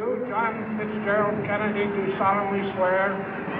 You, John Fitzgerald Kennedy, do solemnly swear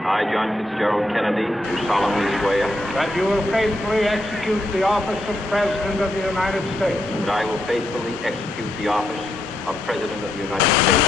I, John Fitzgerald Kennedy, do solemnly swear that you will faithfully execute the office of President of the United States. that I will faithfully execute the office of President of the United States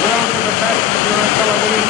Will, to the best of your ability,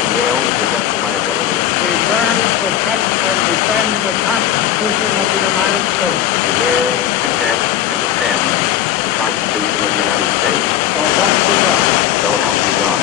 and will, to the best of my ability, preserve, protect, and defend the Constitution of the United States. preserve, protect, and defend the Constitution of the United States. So help me God. So help me God.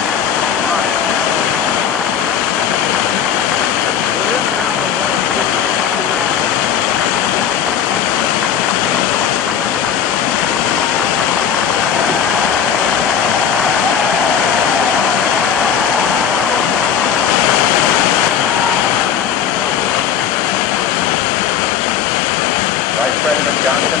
Vice President Johnson,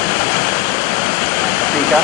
Speaker,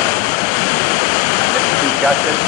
Mr. Chief Justice,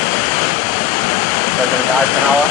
President Eisenhower,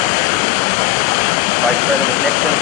Vice President Nixon,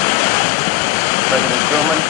President Truman,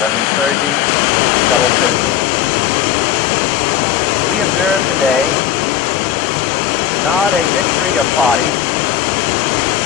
President Sturgis, fellow citizens. We observe today not a victory of party,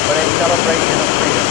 but a celebration of freedom,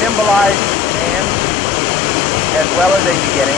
symbolizing an end as well as a beginning,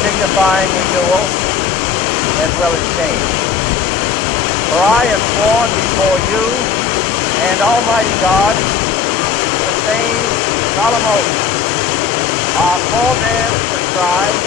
signifying renewal as well as change. For I have sworn before you and Almighty God the same solemn oath our forebears prescribed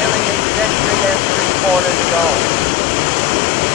nearly a century and 3/4 ago.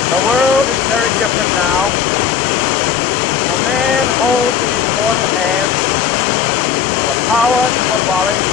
The world is very different now. A man holds in his mortal hand power to abolish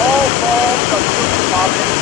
all forms of human poverty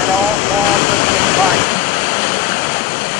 and all forms of confinement.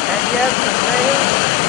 And yet the same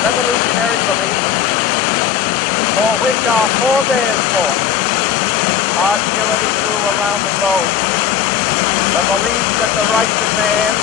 revolutionary belief for which our forebears fought are still true around the globe. The belief that the rights of man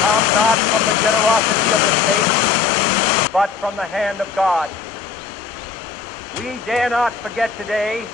come not from the generosity of the state, but from the hand of God. We dare not forget today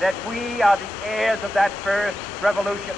that we are the heirs of that first revolution.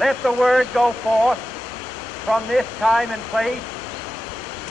Let the word go forth from this time and place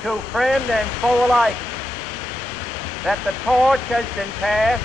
to friend and foe alike that the torch has been passed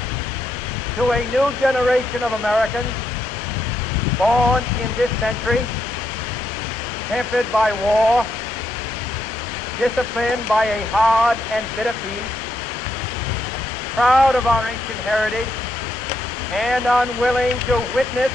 to a new generation of Americans born in this century, tempered by war, disciplined by a hard and bitter peace, proud of our ancient heritage, and unwilling to witness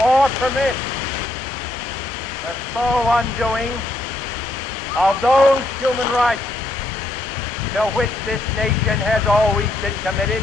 or permit the slow undoing of those human rights to which this nation has always been committed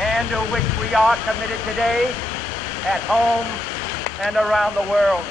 and to which we are committed today at home and around the world.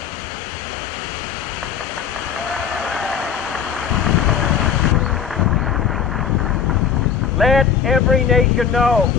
Let every nation know,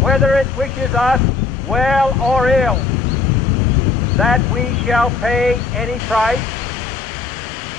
whether it wishes us well or ill, that we shall pay any price,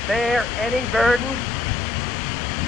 bear any burden,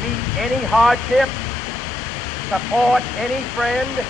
meet any hardship, support any friend,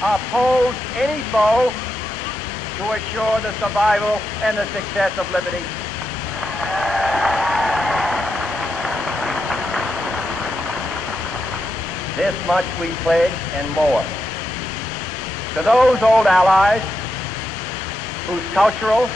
oppose any foe to assure the survival and the success of liberty. This much we pledge and more. To those old allies whose cultural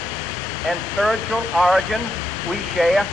and spiritual origin we share,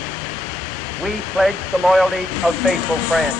we pledge the loyalty of faithful friends.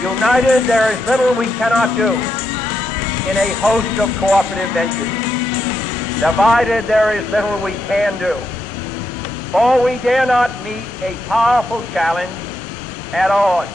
United, there is little we cannot do in a host of cooperative ventures. Divided, there is little we can do, for we dare not meet a powerful challenge at odds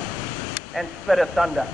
and split asunder.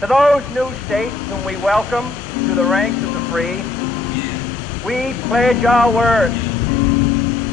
To those new states whom we welcome to the ranks of the free, we pledge our word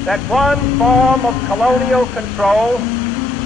that one form of colonial control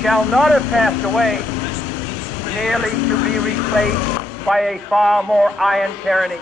shall not have passed away, merely to be replaced by a far more iron tyranny.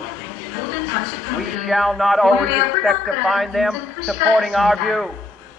We shall not always expect to find them supporting our view,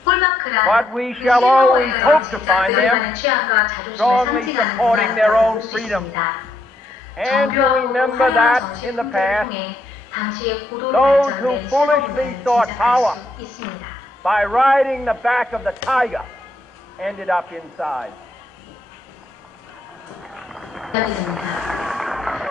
But we shall always hope to find them strongly supporting their own freedom. And to remember that in the past, those who foolishly sought power by riding the back of the tiger ended up inside.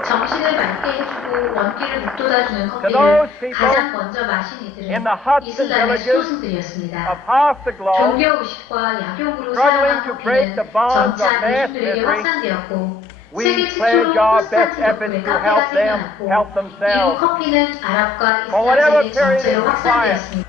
정신을 맑게 해주고 원기를 북돋아주는 To 커피를 those people 가장 먼저 마신 in 이들은 the huts and 이슬람의 villages 수호신들이었습니다. of half the globe, 종교 의식과 약용으로 struggling 사용한 to break the 커피는 bonds 점차 of mass 대중들에게 misery, 확산되었고 we 세계 pledge 최초로 our best 콘스탄티노플의 efforts to 카페가 help them 생겨났고 help 이후 themselves. 커피는 아랍과 For whatever 이슬람 세계 period 전체로 is 확산되었습니다.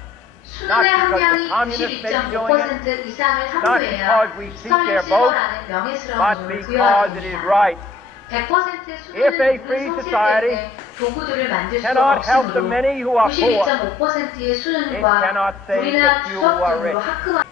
수능의 not because 함량이 the communists may be doing it, 92.5% 이상을 not 확보해야 because we seek their vote, 스탈린 but 명예스러운 because 부여하는 it is 겁니다. right. 100% If a 수능은 free 성실 society 때문에 도구들을 만들 수가 cannot help the 없으므로 many who are poor, 92.5%의 it 수능과 cannot save 우리나라 the few who are 주석들로 rich. 학급한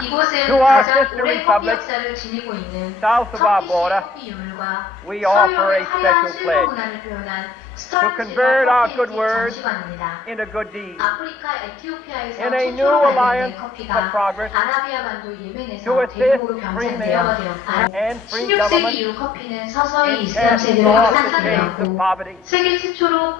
이곳은 To our 가장 sister 오랜 커피 republic, 역사를 지니고 있는 south of our 터키시 border, 커피 유물과 we offer 서유럽의 a 화려한 special 실버 pledge 문화를 표현한 to 스털 convert our 실버 good 커피 words 전시관입니다. into good deeds, 아프리카 에티오피아에서 in a new 최초로 발견된 alliance 커피가 for progress, 아라비아 반도 to 예멘에서 assist 대륙으로 free 경쟁제어가 men 되었고 and free 16세기 government 이후 커피는 서서히 in 이슬람 casting 세계로 off the chains of 확산되었고 poverty. 세계 최초로 But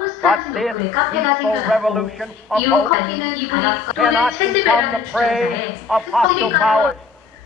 콘스탄티노플의 this 카페가 peaceful 생겨났고 revolution of 이후 hope 커피는 이분이 또는 cannot become 체즈베라는 the prey 주전자에 of hostile powers.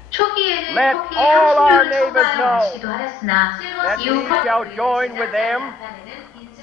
초기에는 Let 커피의 all our 향신료를 neighbors 첨가하여 know 마시기도 하였으나 that 이후 we shall join with them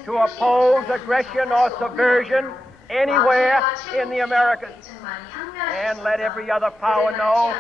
to 커피는 oppose aggression or subversion anywhere in the Americas. And let every other power know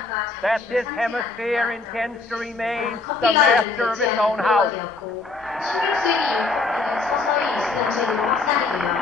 that this hemisphere intends to remain the master of its own house. 16세기 이후 커피는 서서히 이슬람 세계로 확산이 되어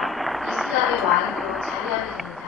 이슬람의 왕위로 자리하게 됩니다.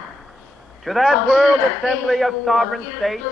To that world assembly of sovereign states,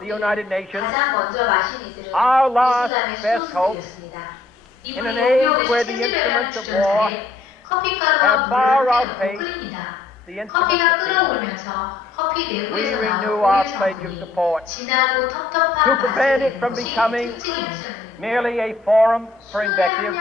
the United Nations, 가장 먼저 마신 이들은 our last 이슬람의 best hope, 수호신들이었습니다. in an age where the instruments of war have far outpaced the 커피가 instruments of peace, 끓어오르면서 커피 we 내부에서 renew 나오는 our 우유의 pledge of 성분이 support 진하고 텁텁한 to prevent it from becoming merely a forum for invective,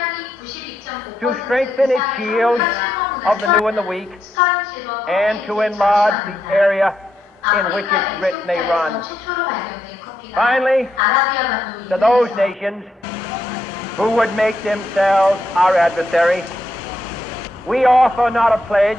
to strengthen its shield of the new and the weak, and to enlarge the area in which its writ may run. Finally, to those nations who would make themselves our adversary, we offer not a pledge,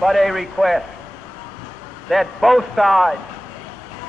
but a request that both sides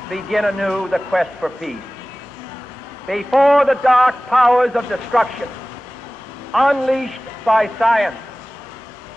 begin anew the quest for peace. Before the dark powers of destruction, unleashed by science,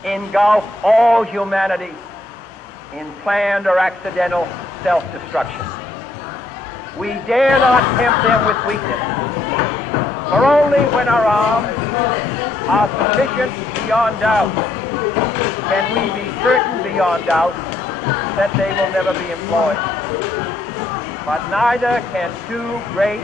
engulf all humanity in planned or accidental self-destruction. We dare not tempt them with weakness, for only when our arms are sufficient beyond doubt can we be certain beyond doubt that they will never be employed. But neither can two great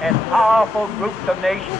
and powerful groups of nations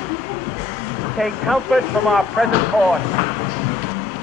take comfort from our present course.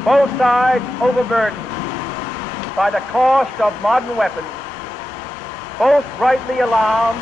Both sides overburdened by the cost of modern weapons, both rightly alarmed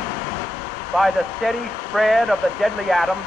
by the steady spread of the deadly atom,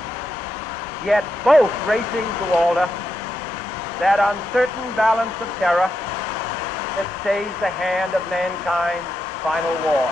yet both racing to alter that uncertain balance of terror that stays the hand of mankind's final war.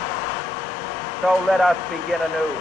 So let us begin anew,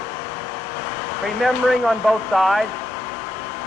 remembering on both sides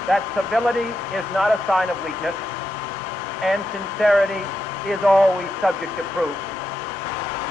that civility is not a sign of weakness, and sincerity is always subject to proof.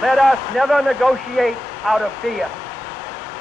Let us never negotiate out of fear,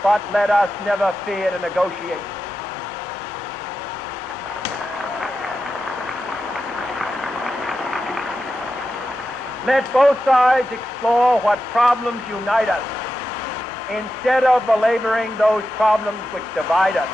but let us never fear to negotiate. Let both sides explore what problems unite us, instead of belaboring those problems which divide us.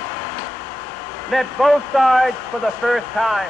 Let both sides, for the first time,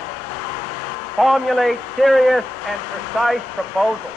formulate serious and precise proposals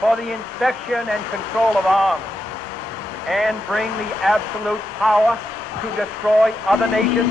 for the inspection and control of arms, and bring the absolute power to destroy other nations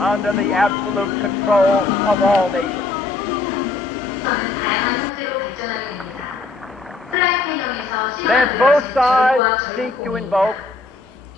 under the absolute control of all nations. Let both sides seek to invoke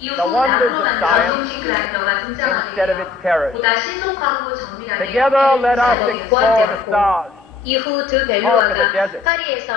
이후 the wonders of 나무만 science 전동식 그라인더가 등장하게 instead of 되며 its terrors. 보다 신속하고 정밀하게 Together, let us 작업이 explore the 보완되었고 stars, 이후 드 conquer the 벨루아가 desert, 파리에서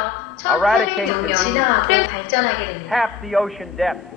eradicate 1800년 the 진화하고 발전하게 됩니다. tap the ocean depths,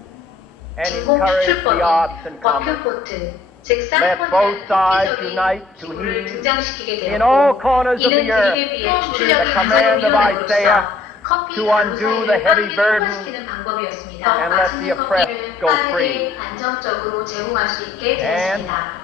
and 중공 encourage the 수출법인 arts and commerce. 버큐포트, 즉 Let both sides 쌍권이라는 unite to 기술을 heed 등장시키게 in all 되었고 corners of 이는 the earth 그림에 비해 추출력이 the command of 가장 Isaiah 위험함으로써 커피 to 가루 undo 사이를 the heavy 빠르게 burden 통과시키는 방법이었습니다. and let the 맛있는 oppressed 커피를 go free. 빠르게 안정적으로 제공할 수 있게 And 되었습니다.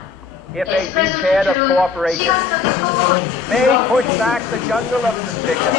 if a 에스프레소 beachhead of 수출은 cooperation 시각적인 소통을 may push back the jungle of suspicion,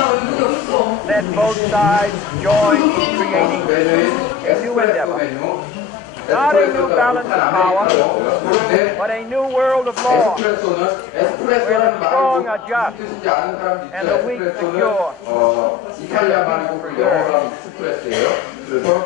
let both sides join in creating a new endeavor, not a new balance of power, but a new world of law, where the strong are just and the weak secure.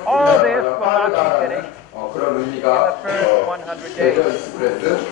All this will not be finished 그런 in 의미가 the first 100 days,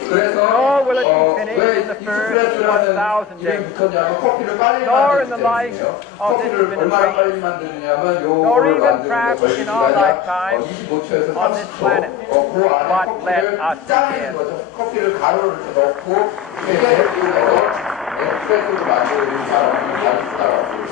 그래서 nor will it be finished in the first 1,000 days, nor in the life of this administration, nor even perhaps in our lifetime on this planet. But let us begin. 커피를 가루를 넣고 에스프레소를 만드는 사람이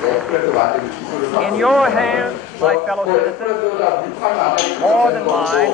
에스프레소 만드는 기술을 In your hands, my fellow citizens, more than mine,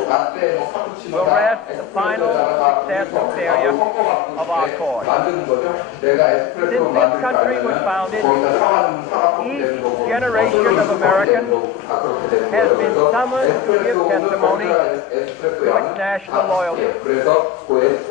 will rest the final success or failure of our cause. Since this country was founded, each generation of Americans has been summoned to give testimony to its national loyalty.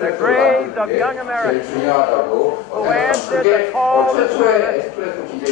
The graves of young Americans who answered the call to service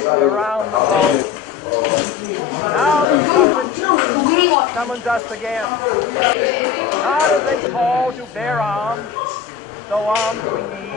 around the globe. Now the government summons us again, not as a call to bear arms, though arms we need,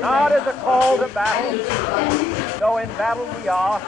not as a call to battle, though in battle we are,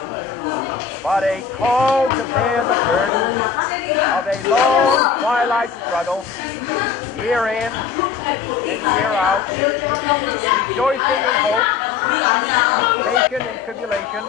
but a call to bear the burden of a long twilight struggle, year in and year out, rejoicing in hope, patient in tribulation,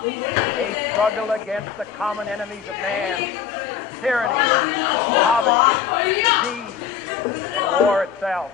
a struggle against the common enemies of man, tyranny, poverty, disease, and war itself.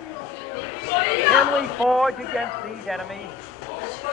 Can we forge against these enemies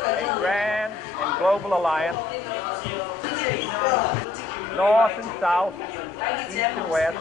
a grand and global alliance, north and south, east and west,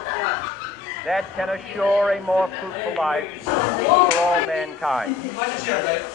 that can assure a more fruitful life for all mankind?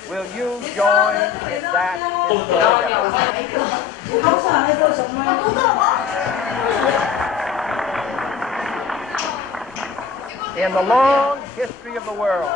Will you join in that endeavor? In the long history of the world,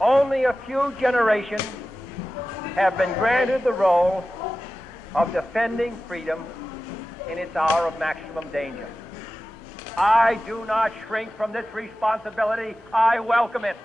only a few generations have been granted the role of defending freedom in its hour of maximum danger. I do not shrink from this responsibility. I welcome it.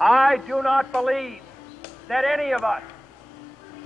I do not believe that any of us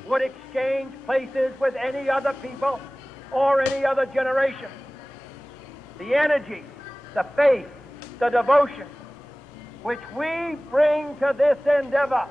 would exchange places with any other people or any other generation. The energy, the faith, the devotion which we bring to this endeavor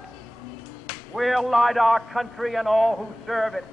will light our country and all who serve it.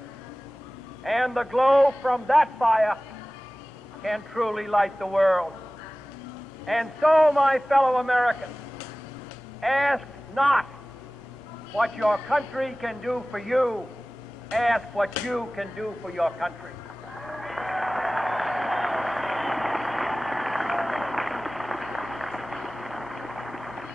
And the glow from that fire can truly light the world. And so, my fellow Americans, ask not what your country can do for you, ask what you can do for your country.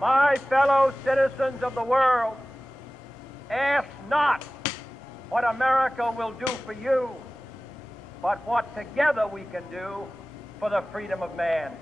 My fellow citizens of the world, ask not what America will do for you, but what together we can do for the freedom of man.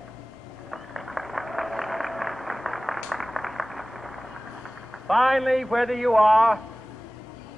Finally, whether you are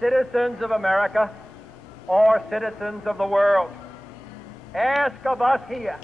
citizens of America or citizens of the world, ask of us here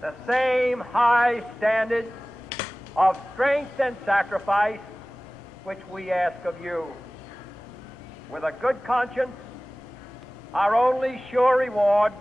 the same high standards of strength and sacrifice which we ask of you. With a good conscience, our only sure reward,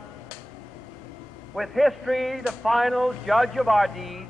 with history the final judge of our deeds,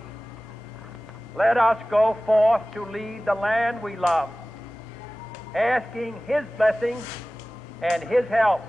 let us go forth to lead the land we love, asking His blessing and His help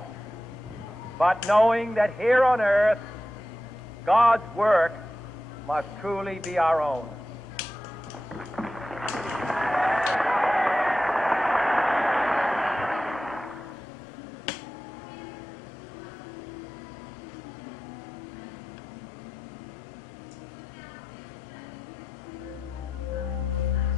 but knowing that here on earth God's work must truly be our own.